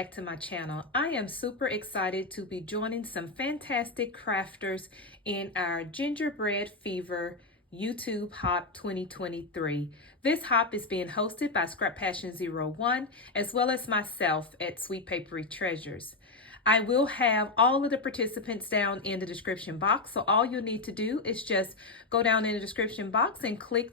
back to my channel. I am super excited to be joining some fantastic crafters in our Gingerbread Fever YouTube Hop 2023. This hop is being hosted by Scrap Passion 01 as well as myself at Sweet Papery Treasures. I will have all of the participants down in the description box, so all you'll need to do is just go down in the description box and click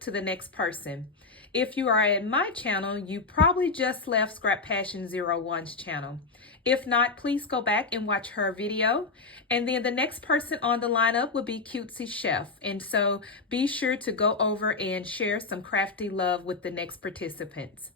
to the next person. If you are at my channel, you probably just left Scrap Passion 01's channel. If not, please go back and watch her video. And then the next person on the lineup will be Cutesy Chef. And so be sure to go over and share some crafty love with the next participants.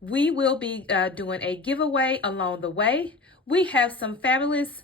We will be doing a giveaway along the way. We have some fabulous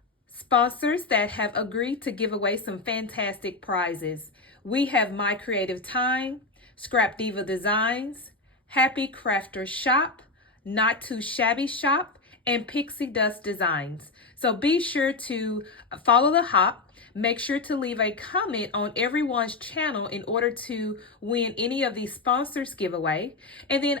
sponsors that have agreed to give away some fantastic prizes. We have Mycreativetime, scrapdivadesigns, HappyCrafter Shop, Not Too Shabby Shop, and Pixi Designs. So be sure to follow the hop. Make sure to leave a comment on everyone's channel in order to win any of these sponsors giveaway. And then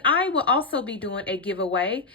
I will also be doing a giveaway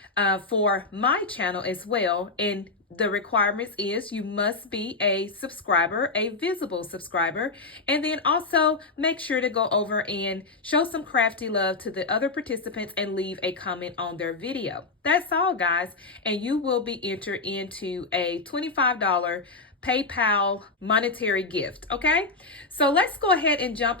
for my channel as well. And the requirements is you must be a subscriber, a visible subscriber, and then also make sure to go over and show some crafty love to the other participants and leave a comment on their video. That's all, guys, and you will be entered into a $25 PayPal monetary gift. Okay, so let's go ahead and jump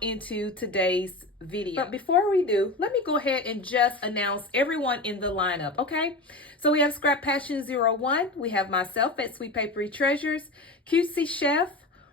into today's video. But before we do, let me go ahead and just announce everyone in the lineup. Okay, so we have Scrap Passion 01, we have myself at Sweet Papery Treasures, Cutesy Chef,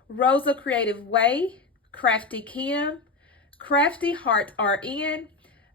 Rosa Creative Way, Crafty Kim, Crafty Heart RN,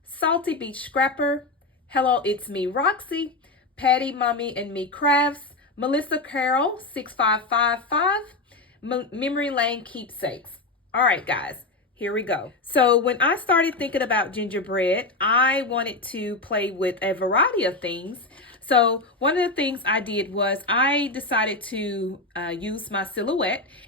Salty Beach Scrapper, Hello It's Me Roxy, Patty Mommy and Me Crafts, Melissa Carroll 6555, Memory Lane Keepsakes. All right, guys, here we go. So when I started thinking about gingerbread, I wanted to play with a variety of things. So one of the things I did was I decided to use my silhouette,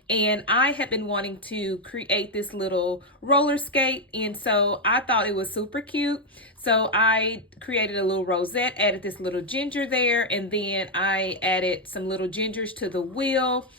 and I had been wanting to create this little roller skate, and so I thought it was super cute. So I created a little rosette, added this little ginger there, and then I added some little gingers to the wheel.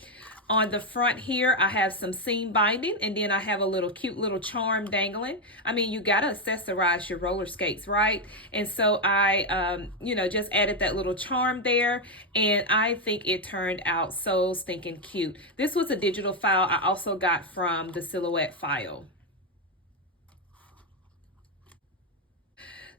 On the front here, I have some seam binding, and then I have a little cute little charm dangling. I mean, you gotta accessorize your roller skates, right? And so I, just added that little charm there, and I think it turned out so stinking cute. This was a digital file I also got from the Silhouette file.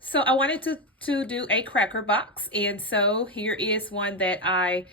So I wanted to do a cracker box, and so here is one that I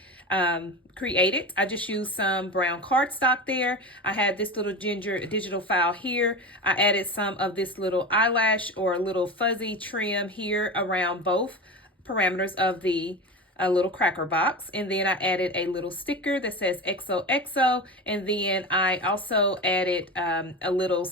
created. I just used some brown cardstock there. I had this little ginger digital file here. I added some of this little eyelash or little fuzzy trim here around both parameters of the little cracker box, and then I added a little sticker that says XOXO, and then I also added a little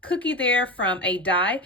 cookie there from a die.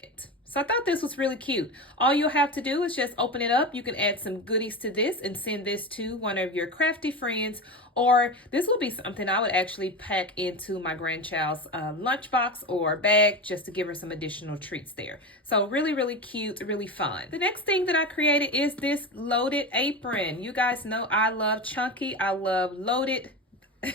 So I thought this was really cute. All you'll have to do is just open it up. You can add some goodies to this and send this to one of your crafty friends, or this will be something I would actually pack into my grandchild's lunchbox or bag just to give her some additional treats there. So really, really cute, really fun. The next thing that I created is this loaded apron. You guys know I love chunky, I love loaded.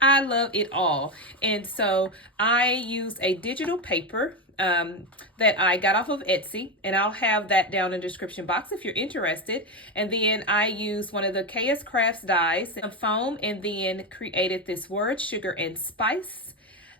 I love it all. And so I used a digital paper that I got off of Etsy, and I'll have that down in the description box if you're interested. And then I used one of the kscraft dies, some foam, and then created this word sugar and spice.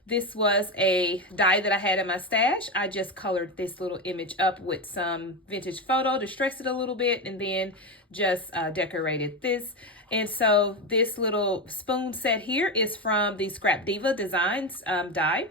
This was a die that I had in my stash. I just colored this little image up with some vintage photo, distressed it a little bit, and then just decorated this. And so this little spoon set here is from the scrapdivadesigns die.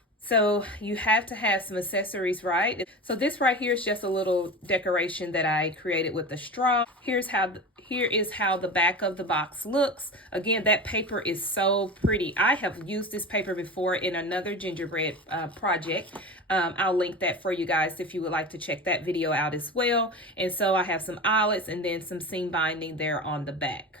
So you have to have some accessories, right? So this right here is just a little decoration that I created with the straw. Here is how the back of the box looks. Again, that paper is so pretty. I have used this paper before in another gingerbread project. I'll link that for you guys if you would like to check that video out as well. And so I have some eyelets and then some seam binding there on the back.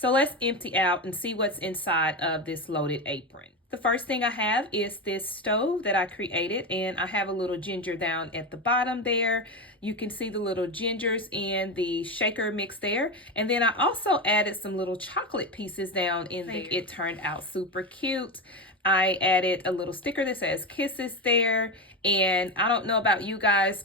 So let's empty out and see what's inside of this loaded apron. The first thing I have is this stove that I created, and I have a little ginger down at the bottom there. You can see the little gingers in the shaker mix there. And then I also added some little chocolate pieces down in there. It turned out super cute. I added a little sticker that says kisses there. And I don't know about you guys,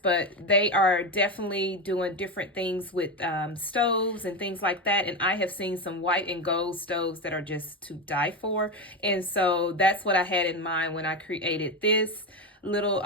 but they are definitely doing different things with stoves and things like that. And I have seen some white and gold stoves that are just to die for. And so that's what I had in mind when I created this little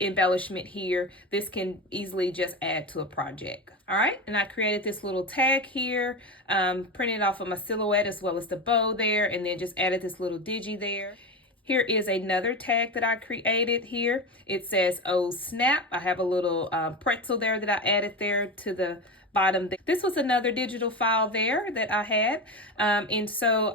embellishment here. This can easily just add to a project. All right, and I created this little tag here, printed off of my silhouette as well as the bow there, and then just added this little digi there. Here is another tag that I created here. It says, "Oh snap." I have a little pretzel there that I added there to the bottom. This was another digital file there that I had. And so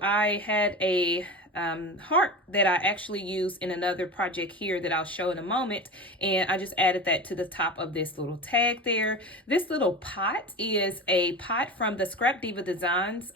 I had a heart that I actually used in another project here that I'll show in a moment. And I just added that to the top of this little tag there. This little pot is a pot from the scrapdivadesigns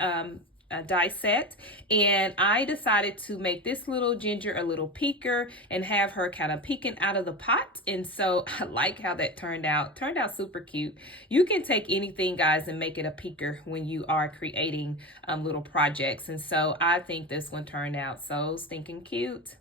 die set, and I decided to make this little ginger a little peeker and have her kind of peeking out of the pot. And so I like how that turned out super cute. You can take anything, guys, and make it a peeker when you are creating little projects, and so I think this one turned out so stinking cute.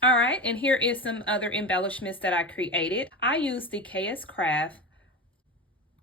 All right, and here is some other embellishments that I created. I used the kscraft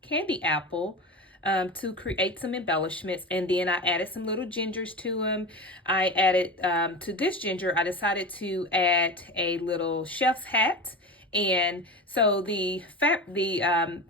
candy apple to create some embellishments, and then I added some little gingers to them. I added to this ginger, I decided to add a little chef's hat. And so the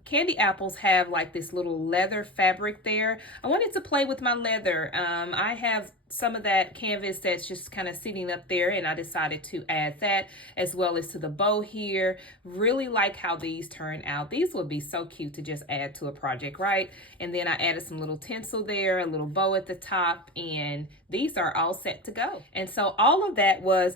candy apples have like this little leather fabric there. I wanted to play with my leather. I have some of that canvas that's just kind of sitting up there, and I decided to add that as well as to the bow here. Really like how these turn out. These would be so cute to just add to a project, right? And then I added some little tinsel there, a little bow at the top, and these are all set to go. And so all of that was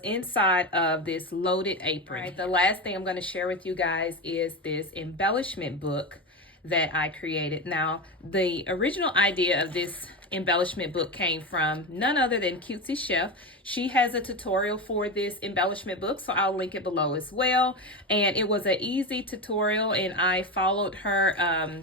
inside of this loaded apron. Right, the last thing I'm going to share with you guys is this embellishment book that I created. Now, the original idea of this embellishment book came from none other than Cutesy Chef. She has a tutorial for this embellishment book, so I'll link it below as well. And it was an easy tutorial, and I followed her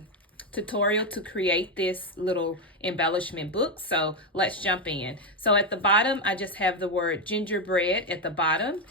tutorial to create this little embellishment book. So let's jump in. So at the bottom, I just have the word gingerbread at the bottom.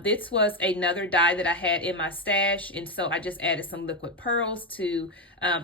This was another die that I had in my stash, and so I just added some liquid pearls to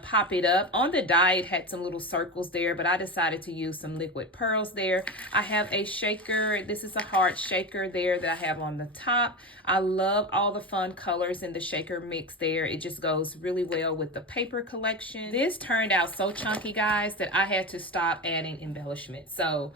pop it up. On the die, it had some little circles there, but I decided to use some liquid pearls there. I have a shaker. This is a heart shaker there that I have on the top. I love all the fun colors in the shaker mix there. It just goes really well with the paper collection. This turned out so chunky, guys, that I had to stop adding embellishment. So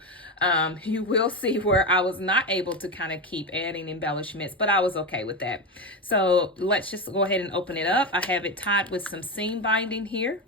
you will see where I was not able to kind of keep adding embellishments, but I was okay with that. So let's just go ahead and open it up. I have it tied with some seam binding here.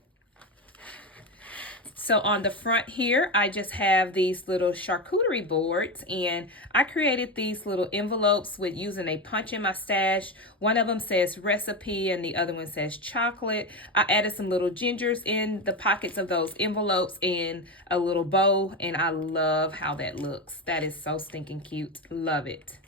So on the front here, I just have these little charcuterie boards, and I created these little envelopes with using a punch in my stash. One of them says recipe and the other one says chocolate. I added some little gingers in the pockets of those envelopes and a little bow, and I love how that looks. That is so stinking cute. Love it.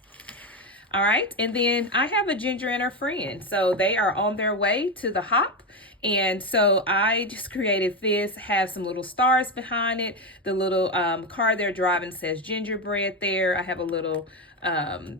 All right, and then I have a ginger and her friend. So they are on their way to the hop. And so I just created this, have some little stars behind it. The little car they're driving says gingerbread there. I have a little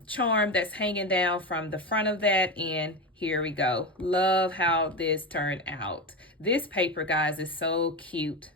charm that's hanging down from the front of that. And here we go. Love how this turned out. This paper, guys, is so cute.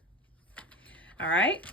All right.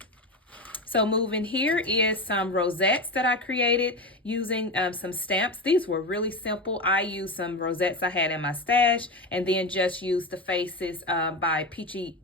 So moving here is some rosettes that I created using some stamps. These were really simple. I used some rosettes I had in my stash and then just used the faces by Peachy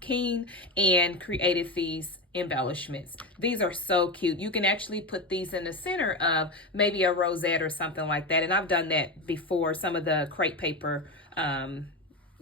Keen and created these embellishments. These are so cute. You can actually put these in the center of maybe a rosette or something like that. And I've done that before, some of the crepe paper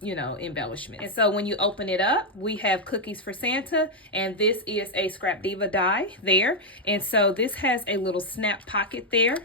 you know, embellishment. And so when you open it up, we have cookies for Santa, and this is a Scrap Diva die there. And so this has a little snap pocket there.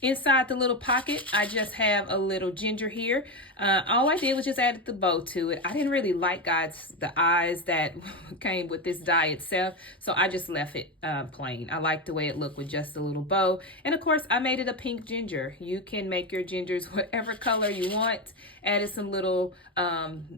Inside the little pocket, I just have a little ginger here. All I did was just add the bow to it. I didn't really like, guys, the eyes that came with this die itself, so I just left it plain. I like the way it looked with just a little bow. And of course, I made it a pink ginger. You can make your gingers whatever color you want. Added some little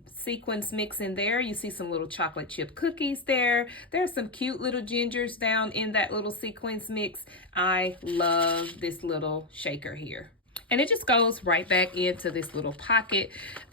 sequins mix in there. You see some little chocolate chip cookies there. There's some cute little gingers down in that little sequins mix. I love this little shaker here. And it just goes right back into this little pocket.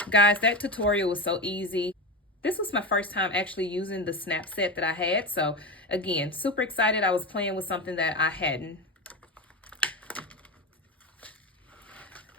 Guys, that tutorial was so easy. This was my first time actually using the snap set that I had. So again, super excited. I was playing with something that I hadn't.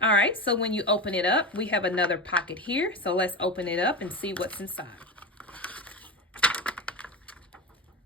All right, so when you open it up, we have another pocket here. So let's open it up and see what's inside.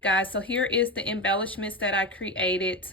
Guys, so here is the embellishments that I created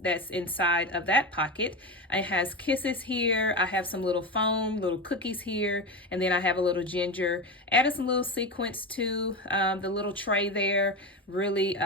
that's inside of that pocket. It has kisses here. I have some little foam, little cookies here, and then I have a little ginger. Added some little sequins to the little tray there. Really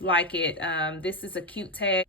like it. This is a cute tag.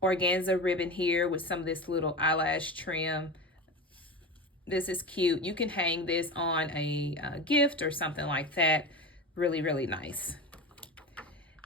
Organza ribbon here with some of this little eyelash trim. This is cute. You can hang this on a gift or something like that. Really, really nice.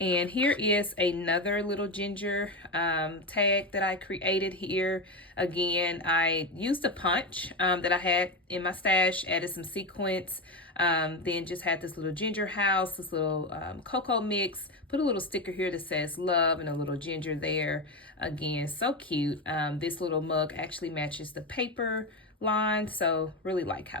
And here is another little ginger tag that I created here. Again, I used a punch that I had in my stash, added some sequins, then just had this little ginger house, this little cocoa mix, put a little sticker here that says love and a little ginger there. Again, so cute. This little mug actually matches the paper line, so really like how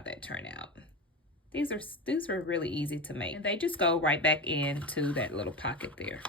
that turned out. These are really easy to make. And they just go right back into that little pocket there.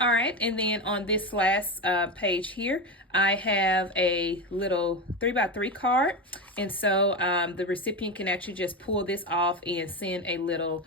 All right, and then on this last page here, I have a little 3x3 card. And so the recipient can actually just pull this off and send a little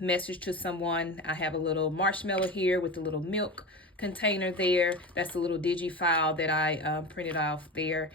message to someone. I have a little marshmallow here with a little milk container there. That's a little digi file that I printed off there.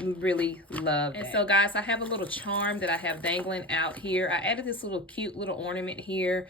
Really love that. And so guys, I have a little charm that I have dangling out here. I added this little cute little ornament here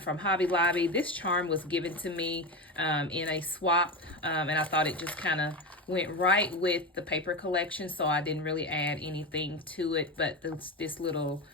from Hobby Lobby. This charm was given to me in a swap, and I thought it just kind of went right with the paper collection, so I didn't really add anything to it, but this little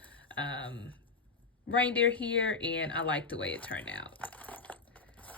reindeer here, and I like the way it turned out.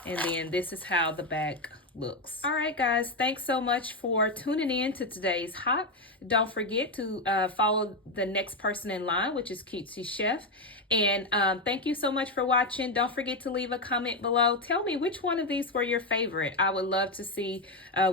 And then this is how the back looks. All right, guys, thanks so much for tuning in to today's hop. Don't forget to follow the next person in line, which is Cutesy Chef. And thank you so much for watching. Don't forget to leave a comment below. Tell me which one of these were your favorite. I would love to see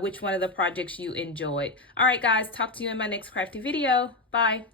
which one of the projects you enjoyed. All right, guys, talk to you in my next crafty video. Bye.